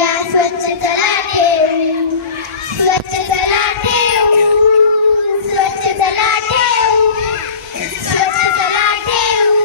या स्वच्छतेला ठेवू, स्वच्छतेला ठेवू, स्वच्छतेला ठेवू, स्वच्छतेला ठेवू,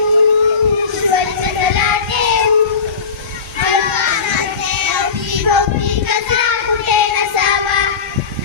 स्वच्छतेला ठेवू. वर्गामध्ये अवतीभवती कचरा कुठे नसावा,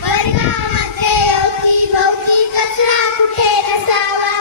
वर्गामध्ये अवतीभवती कचरा कुठे नसावा.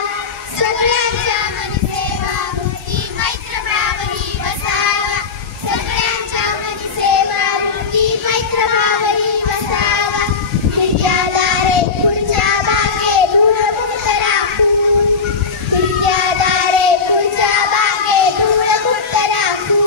सगळ्यांच्या मनी सेवा वृत्ती मैत्रभावही बसावा, सगळ्यांच्या मनी सेवा वृत्ती मैत्रभावही बसावा. खिडक्यादारे पुढच्या बागे धूळमुक्त राखू, खिडक्यादारे पुढच्या बागे धूळमुक्त राखू.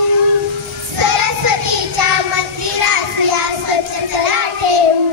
सरस्वतीच्या मंदिरास या स्वच्छतेला ठेवू,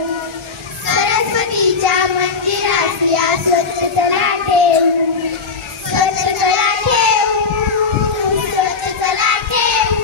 सरस्वतीच्या मंदिरास या स्वच्छतेला ठेवू, स्वच्छतेला ठेवू, स्वच्छतेला ठेवू,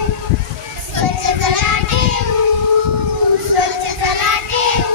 स्वच्छतेला ठेवू, स्वच्छतेला ठेवू.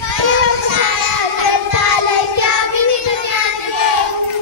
प्रयोगशाळा ग्रंथालय त्या विविध ज्ञान घेऊ,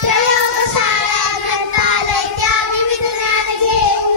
प्रयोगशाळा ग्रंथालय त्या विविध ज्ञान घेऊ.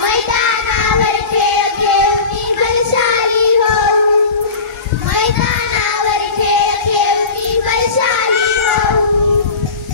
मैदानावर खेळ खेळती बलशाली होऊ, मैदानावर खेळ खेळती बलशाली होऊ.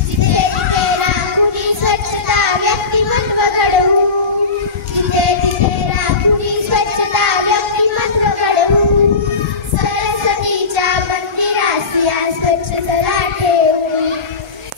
जिथे तिथे राखुनी स्वच्छता व्यक्तिमत्व घडवू, जिथे तिथे राखुनी स्वच्छता व्यक्तिमत्व घडवू. सरस्वतीच्या मंदिरास या स्वच्छतेला ठेवू,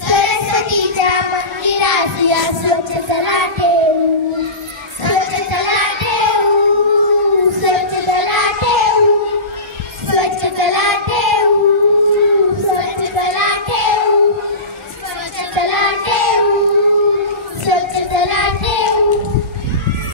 सरस्वतीच्या मंदिरास या स्वच्छतेला ठेवू.